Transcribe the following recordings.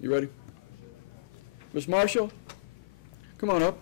You ready? Ms. Marshall, come on up.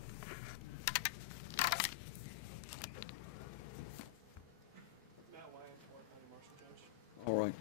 All right.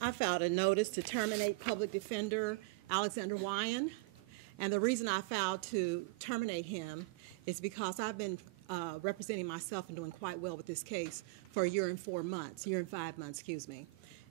I filed a notice to terminate Public Defender Alexander Wyan, and the reason I filed to terminate him is because I've been representing myself and doing quite well with this case for a year and 5 months, excuse me.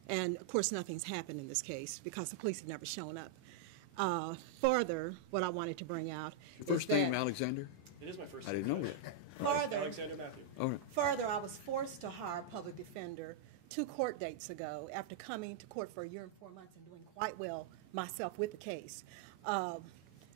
And of course nothing's happened in this case because the police have never shown up. Further, what I wanted to bring out Your first name, Alexander? It is my first I name. didn't know that. Further, Alexander Matthew. All right. Further, I was forced to hire a public defender 2 court dates ago after coming to court for a year and 4 months and doing quite well myself with the case.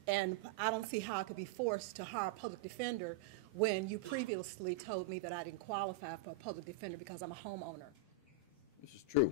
And I don't see how I could be forced to hire a public defender when you previously told me that I didn't qualify for a public defender because I'm a homeowner. This is true.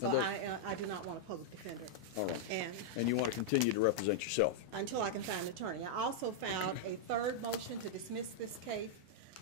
So Now, I do not want a public defender. all right. And you want to continue to represent yourself? until I can find an attorney. I also filed a 3rd motion to dismiss this case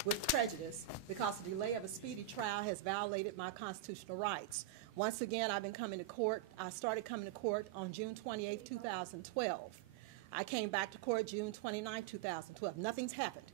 with prejudice because the delay of a speedy trial has violated my constitutional rights. Once again, I've been coming to court. I started coming to court on June 28, 2012. I came back to court June 29, 2012. Nothing's happened.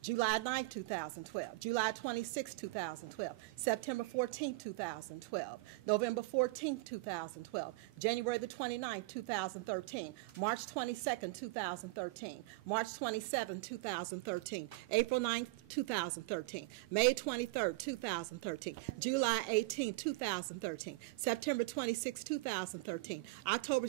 July 9, 2012, July 26, 2012, September 14, 2012, November 14, 2012, January the 29th, 2013, March 22, 2013, March 27, 2013, April 9, 2013, May 23, 2013, July 18, 2013, September 26, 2013, October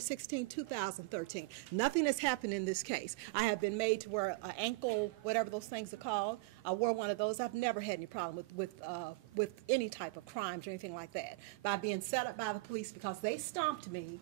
16, 2013. Nothing has happened in this case. I have been made to wear an ankle, whatever those things are called. I wore one of those. I've never had any problem with any type of crimes or anything like that. By being set up by the police because they stomped me,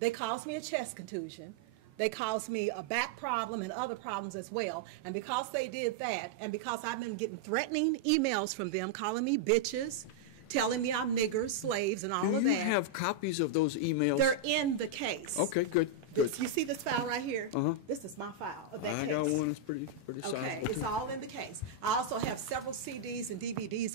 they caused me a chest contusion, they caused me a back problem and other problems as well. And because they did that, and because I've been getting threatening emails from them, calling me bitches, telling me I'm niggers, slaves, and all of that. Do you have copies of those emails? They're in the case. Okay, good. You see this file right here? Uh-huh. This is my file of that I case. got one that's pretty sizable. Okay, it's all in the case. I also have several CDs and DVDs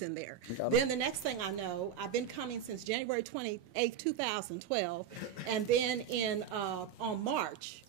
in there. Got 'em. Then the next thing I know, I've been coming since January 28, 2012, and then on March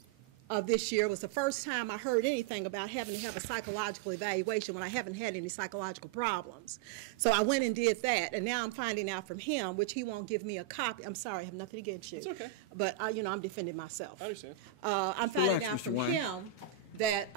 of this year was the first time I heard anything about having to have a psychological evaluation when I haven't had any psychological problems. So I went and did that, and now I'm finding out from him, which he won't give me a copy. I'm sorry, I have nothing against you. It's okay. But, I'm defending myself. I understand. I'm finding Relax, out Mr. from Wine. him that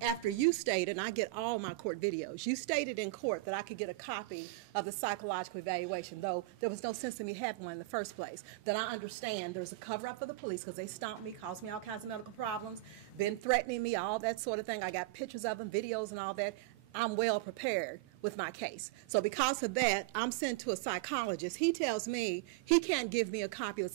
after you stated, and I get all my court videos, you stated in court that I could get a copy of the psychological evaluation, though there was no sense in me having one in the first place. Then I understand there's a cover-up for the police because they stomped me, caused me all kinds of medical problems, been threatening me, all that sort of thing. I got pictures of them, videos and all that. I'm well prepared with my case. So because of that, I'm sent to a psychologist. He tells me he can't give me a copy of the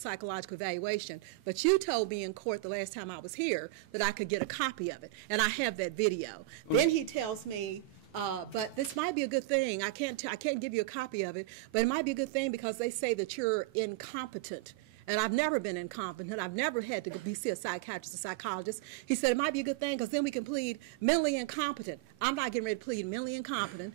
psychological evaluation, but you told me in court the last time I was here that I could get a copy of it, and I have that video. Then he tells me, but this might be a good thing. I can't give you a copy of it, but it might be a good thing because they say that you're incompetent. And I've never been incompetent. I've never had to see a psychiatrist or psychologist. He said it might be a good thing because then we can plead mentally incompetent. I'm not getting ready to plead mentally incompetent.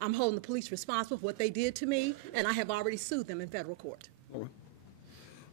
I'm holding the police responsible for what they did to me, and I have already sued them in federal court. All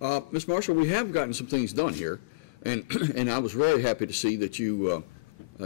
right. Ms. Marshall, we have gotten some things done here, and I was very happy to see that you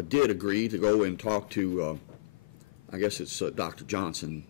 did agree to go and talk to, I guess it's Dr. Johnson.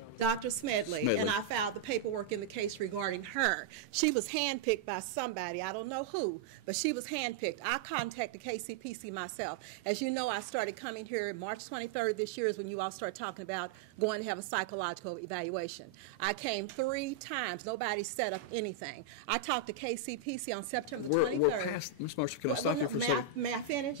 Dr. Smedley, and I filed the paperwork in the case regarding her. She was handpicked by somebody, I don't know who, but she was handpicked. I contacted KCPC myself. As you know, I started coming here March 23rd this year is when you all started talking about going to have a psychological evaluation. I came 3 times. Nobody set up anything. I talked to KCPC on September 23rd. We're past, Ms. Marshall, can I stop you for a second? May I finish?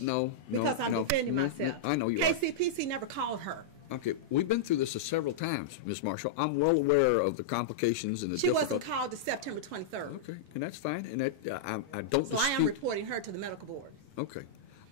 No, because I'm defending myself. I know you are. KCPC never called her. Okay, we've been through this several times, Ms. Marshall. I'm well aware of the complications and the difficulties. She wasn't called to September 23rd. Okay, and that's fine, and that, I don't dispute. So I am reporting her to the medical board. Okay.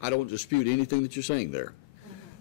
I don't dispute anything that you're saying there,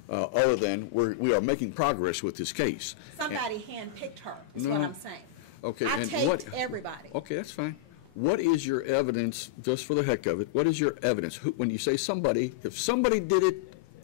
other than we are making progress with this case. Somebody handpicked her, is what I'm saying. Okay, I taped everybody. Okay, that's fine. What is your evidence, just for the heck of it, what is your evidence? When you say somebody, if somebody did it,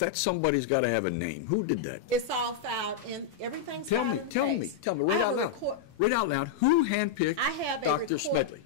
that somebody's got to have a name. Who did that? It's all filed in, everything's filed in the Tell me, case. right I out have a loud. Right out loud, who handpicked I have a Dr. record- Smedley?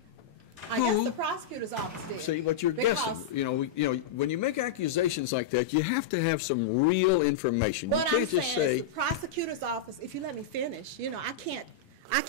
I guess the prosecutor's office did. See, but you're Because guessing. You know, when you make accusations like that, you have to have some real information. You What can't I'm just saying is say, the prosecutor's office, if you let me finish, you know, I can't I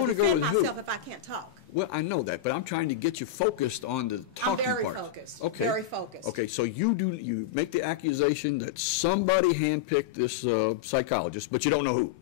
wanna go defend with who? myself if I can't talk. well, I know that, but I'm trying to get you focused on the talking part. I'm very focused, Okay. very focused. Okay, so you make the accusation that somebody handpicked this psychologist, but you don't know who.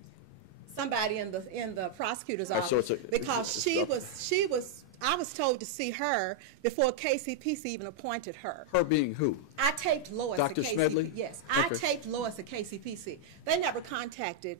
Somebody in the prosecutor's All right, so office, it's a- because I was told to see her before KCPC even appointed her. Her being who? I taped Lois Dr. at KCPC. Smedley? Yes, I Okay. taped Lois at KCPC. They never contacted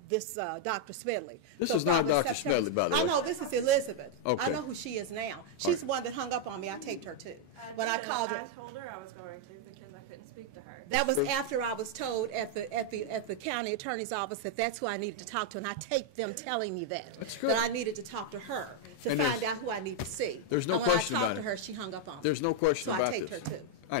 this Dr. Smedley. This So is not probably Dr. September- Smedley, by the way. I know, this is Elizabeth. Okay. I know who she is now. She's the one that hung up on me. I taped her too. When I called her. I told her I was going to because I couldn't speak to her. That was after I was told at the county attorney's office that that's who I needed to talk to, and I taped them telling me that. That's good. That I needed to talk to her to And find there's- out who I need to see. there's no And question when I about talked to it. her, she hung up on me. There's no question about So I taped this. her too. I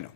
know.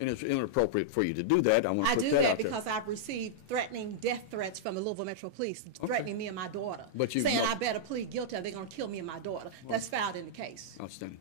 And it's inappropriate for you to do that. I want to I put do that that out there. because I've received threatening death threats from the Louisville Metro Police, threatening me and my daughter. But you saying know- I better plead guilty or they're gonna kill me and my daughter. That's filed in the case. Outstanding.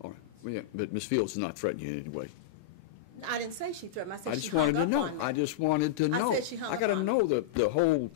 All right. Well, yeah, but Ms. Fields is not threatening you in any way. I didn't say she threatened me, I I said she just hung wanted to up know. on me. I just wanted to know. said she hung I up got to on me. know the whole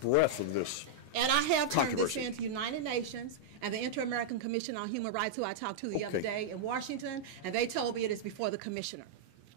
breadth of this. And I have turned this Controversy. in to United Nations and the Inter-American Commission on Human Rights, who I talked to the other Okay. day in Washington, and they told me it is before the commissioner.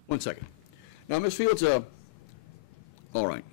1 second. Now, Ms. Fields, all right.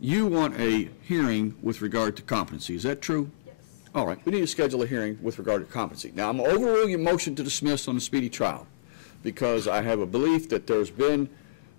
You want a hearing with regard to competency. Is that true? Yes. All right. We need to schedule a hearing with regard to competency. Now, I'm overruling your motion to dismiss on the speedy trial because I have a belief that there's been,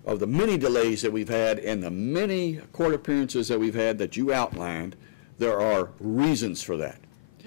of the many delays that we've had and the many court appearances that we've had that you outlined, there are reasons for that.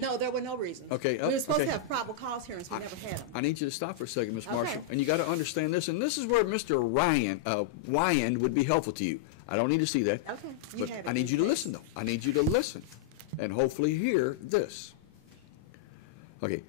No, there were no reasons. Okay, We were supposed okay. to have probable cause hearings, we never had them. I need you to stop for a second, Ms. Okay. Marshall, and you got to understand this, and this is where Mr. Ryan would be helpful to you. I don't need to see that. Okay, you But have it I in need you to case. listen, though. I need you to listen, and hopefully hear this. Okay.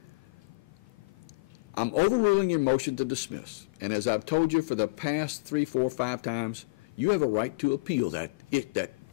I'm overruling your motion to dismiss, and as I've told you for the past 3, 4, 5 times, you have a right to appeal that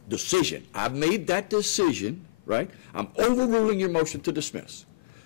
decision. I've made that decision, right? I'm overruling your motion to dismiss.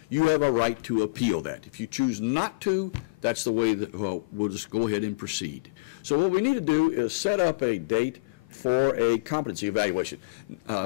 You have a right to appeal that. If you choose not to, that's the way that, well, we'll just go ahead and proceed. So what we need to do is set up a date for a competency evaluation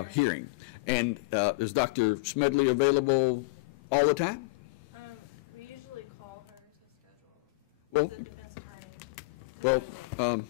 hearing. And is Dr. Smedley available all the time? We usually call her to schedule. Well, The defense attorney.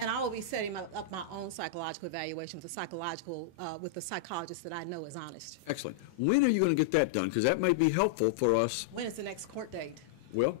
And I will be setting up my own psychological evaluation with the psychologist that I know is honest. excellent. When are you going to get that done? Because that may be helpful for us. When is the next court date? Well,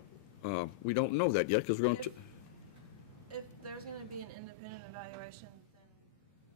we don't know that yet because we're going to. If there's going to be an independent evaluation, then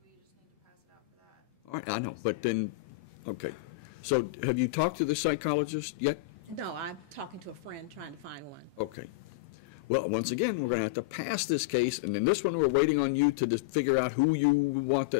we just need to pass it out for that. All right, I know, but then, okay. So have you talked to the psychologist yet? No, I'm talking to a friend trying to find one. Okay. Well, once again, we're going to have to pass this case, and in this one, we're waiting on you to figure out who you want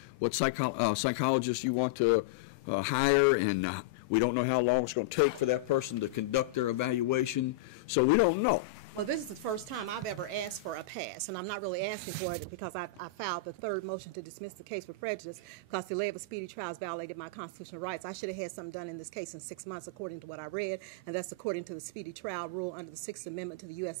what psychologist you want to hire, and we don't know how long it's going to take for that person to conduct their evaluation, so we don't know. Well, this is the first time I've ever asked for a pass, and I'm not really asking for it because I filed the third motion to dismiss the case with prejudice because delay of a speedy trial has violated my constitutional rights. I should have had something done in this case in 6 months, according to what I read, and that's according to the speedy trial rule under the 6th Amendment to the U.S.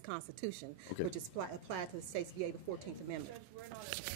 Constitution, Okay. which is applied to the states via the 14th Amendment. Judge, we're not addressing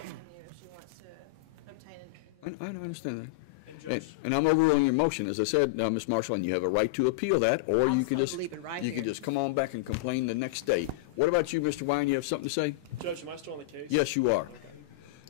you if she wants to obtain an I understand that. And I'm overruling your motion. As I said, Ms. Marshall, and you have a right to appeal that, or I'm you just can gonna just, leave it right you can here. just come on back and complain the next day. What about you, Mr. Wine? You have something to say? Judge, am I still on the case? Yes, you are.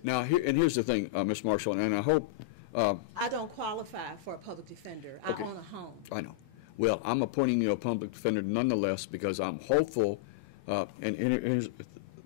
Now, here's the thing, Ms. Marshall, and I hope, I don't qualify for a public defender. Okay. I own a home. I know. Well, I'm appointing you a public defender nonetheless because I'm hopeful, and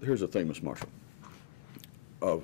here's the thing, Ms. Marshall. Of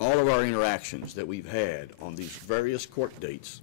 all of our interactions that we've had on these various court dates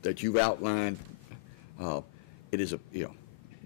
that you've outlined, it is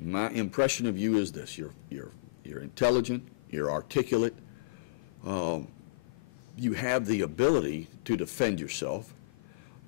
my impression of you is this: you're intelligent, you're articulate, you have the ability to defend yourself,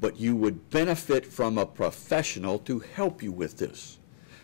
but you would benefit from a professional to help you with this.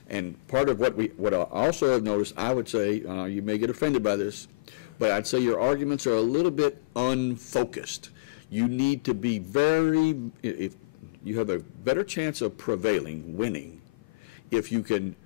And part of what I also have noticed, I would say, you may get offended by this, but I'd say your arguments are a little bit unfocused. You need to be if you have a better chance of prevailing, winning, if you can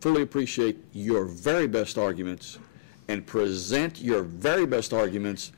fully appreciate your very best arguments and present your very best arguments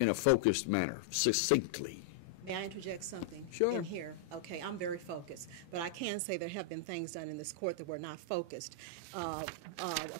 in a focused manner, succinctly. May I interject something? Sure. In here? Okay, I'm very focused, but I can say there have been things done in this court that were not focused. A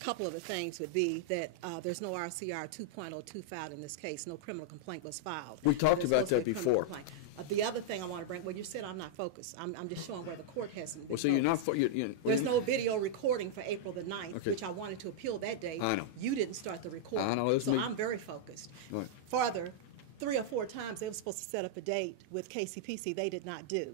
couple of the things would be that there's no RCR 2.02 filed in this case. No criminal complaint was filed. We talked There's about supposed to that be a criminal before. complaint. The other thing I want to bring, well, you said I'm not focused. I'm just showing where the court hasn't been Well, so you're not, focused. There's no video recording for April the 9th, Okay. which I wanted to appeal that day. I know. You didn't start the recording. I know, it's so me. I'm very focused. Right. Further, 3 or 4 times they were supposed to set up a date with KCPC. They did not do.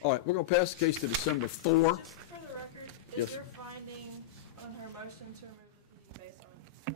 All right, we're going to pass the case to December 4. Just for the record, Yes. is your finding on her motion to remove the fee based on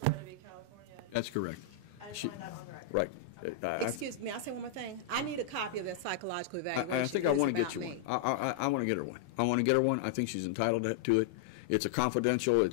Florida v. California? That's correct. I just She- wanted that on the record. Right. Okay. Excuse me, I say one more thing. I need a copy of that psychological evaluation. I think I It is want to about get you me. one. I want to get her one. I want to get her one. I think she's entitled to it. It's a confidential,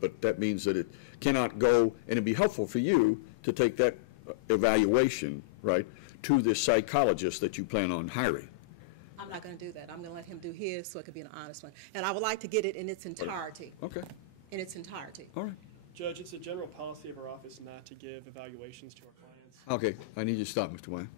but that means that it cannot go, and it'd be helpful for you to take that evaluation, right, to the psychologist that you plan on hiring. I'm not going to do that. I'm going to let him do his so it could be an honest one. And I would like to get it in its entirety. Okay. In its entirety. All right. Judge, it's a general policy of our office not to give evaluations to our clients. Okay. I need you to stop, Mr. Wayne.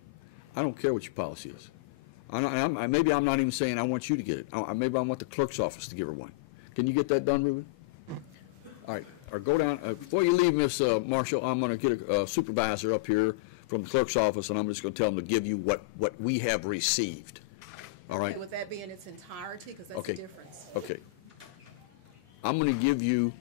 I don't care what your policy is. Maybe I'm not even saying I want you to get it. Maybe I want the clerk's office to give her one. Can you get that done, Ruben? All right. Or go down. Before you leave, Miss Marshall, I'm going to get a supervisor up here from the clerk's office, and I'm just going to tell them to give you what we have received. All right? Okay, would that be in its entirety? Because that's Okay. the difference. Okay. I'm going to give you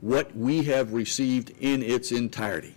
what we have received in its entirety.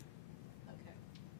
Okay.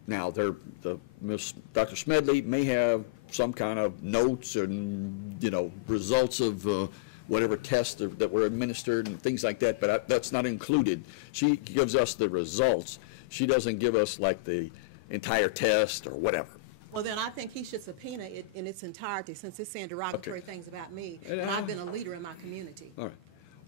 Now, Dr. Smedley may have some kind of notes and, results of whatever tests that were administered and things like that, but that's not included. She gives us the results. She doesn't give us like the entire test or whatever. Well, then I think he should subpoena it in its entirety since it's saying derogatory things about me. And, And I've been a leader in my community. All right.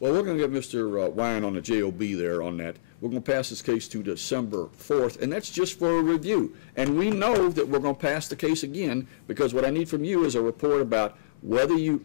Well, we're going to get Mr. Wyan on the JOB there on that. We're going to pass this case to December 4th, and that's just for a review. And we know that we're going to pass the case again because what I need from you is a report about whether you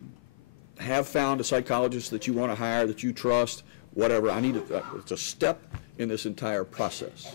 have found a psychologist that you want to hire, that you trust, whatever. I need it's a step in this entire process.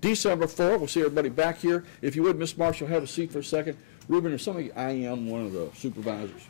December 4th, we'll see everybody back here. If you would, Ms. Marshall, have a seat for a second. Ruben, is somebody, I am one of the supervisors.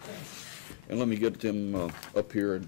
And let me get them up here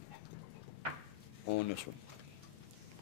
on this one.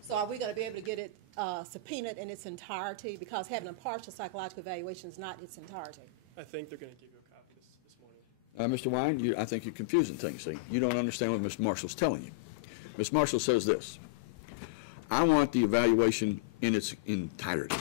So are we going to be able to get it subpoenaed in its entirety? Because having a partial psychological evaluation is not its entirety. I think they're going to give you a copy this morning. Mr. Wine, I think you're confusing things. See, you don't understand what Ms. Marshall's telling you. Ms. Marshall says this: I want the evaluation in its entirety.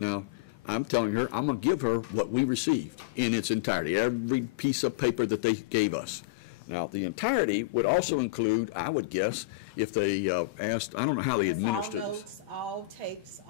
Now, I'm telling her I'm going to give her what we received in its entirety, every piece of paper that they gave us. Now, the entirety would also include, I would guess, if they asked, I don't know how they administered All this. notes, all tapes,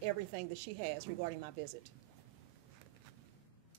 everything that she has regarding my visit.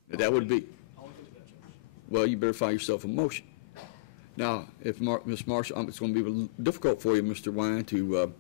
That would be, I'll look into that, Judge. well, you better file yourself a motion. Now, if Ms. Marshall, it's going to be difficult for you, Mr. Wine, to,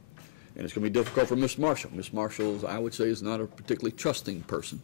and it's going to be difficult for Ms. Marshall. Ms. Marshall, I would say, is not a particularly trusting person,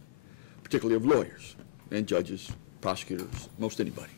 particularly of lawyers and judges, prosecutors, most anybody.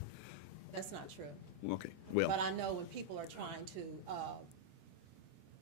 That's not true. Okay, well. But I know when people are trying to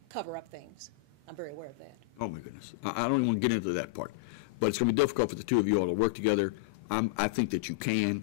cover up things. I'm very aware of that. Oh, my goodness. I don't even want to get into that part. But it's going to be difficult for the two of you all to work together. I think that you can.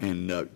And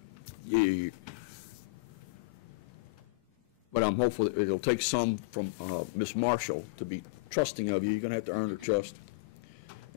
but I'm hopeful that it'll take some from Ms. Marshall to be trusting of you. You're going to have to earn her trust.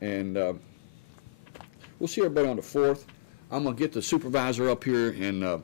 And we'll see everybody on the 4th. I'm going to get the supervisor up here and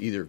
either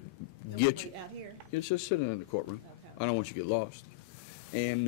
get you. Out here. It's just sitting in the courtroom. Okay. I don't want you to get lost. And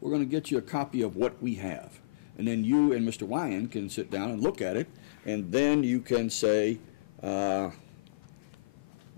we're going to get you a copy of what we have. And then you and Mr. Wyan can sit down and look at it. And then you can say, y'all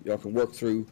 can work through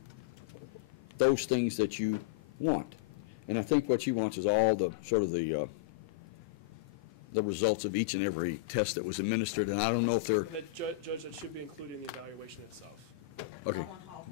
those things that you want. And I think what she wants is all the sort of the the results of each and every test that was administered, and I don't know if they're, And that judge, that should be included in the evaluation itself. okay,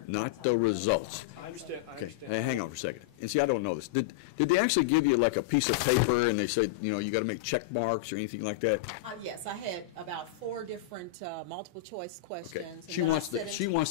not the results. I understand, I Okay, understand. hey, hang on for a second. And see, I don't know this. Did they actually give you like a piece of paper and they said, you know, you got to make check marks or anything like that? Yes, I had about 4 different multiple choice questions. Okay. and She then I wants sat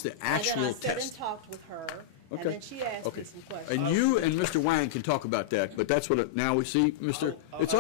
the and actual then I sat and test. talked with her, and Okay. then she asked Okay. me some questions. And you and Mr. Wang can talk about that, but that's what, now we see, Mr., it's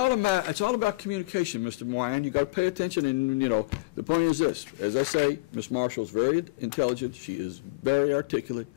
all about communication, Mr. Wang. You got to pay attention, and, you know, the point is this. As I say, Ms. Marshall's very intelligent. She is very articulate.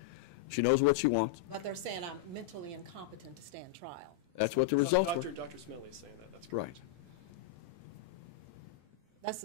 She knows what she wants. But they're saying I'm mentally incompetent to stand trial. That's what the results were. Dr. Smedley is saying that, that's Right. correct.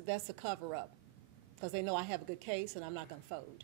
That's a cover-up, because they know I have a good case and I'm not going to fold.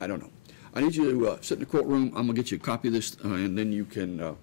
I don't know. I need you to sit in the courtroom. I'm going to get you a copy of this, and then you can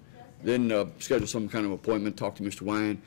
schedule some kind of appointment, talk to Mr. Wang.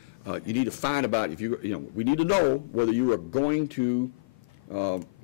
You need to find about, if you know, we need to know whether you are going to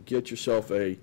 get yourself a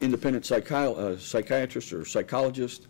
independent psychiatrist or psychologist,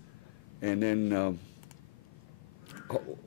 and then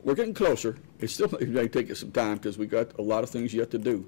we're getting closer. It still may take us some time because we got a lot of things yet to do.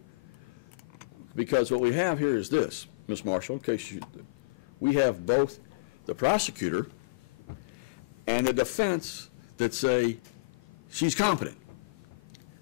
Because what we have here is this, Ms. Marshall, in case we have both the prosecutor and the defense that say she's competent.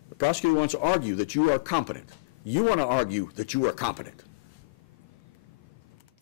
The prosecutor wants to argue that you are competent. You want to argue that you are competent.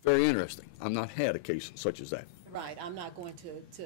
Very interesting. I've not had a case such as that. Right, I'm not going to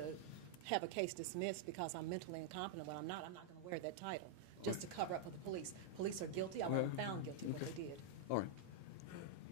have a case dismissed because I'm mentally incompetent. When I'm not going to wear that title just to cover up for the police. Police are guilty. I wasn't found guilty of what they did. All right.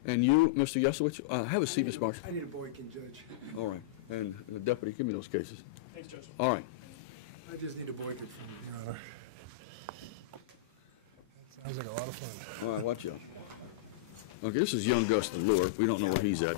And you, Mr. Yesowitz, have a seat, Ms. Marshall. I need a Boykin judge. All right. And the deputy, give me those cases. Thanks, Judge. All right. I just need a Boykin from you, Your Honor. That sounds like a lot of fun. All right, watch out. Okay, this is young Gus the lure. We don't know where he's at.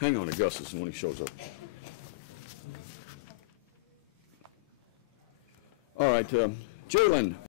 Hang on to Gus when he shows up. All right, Jalen.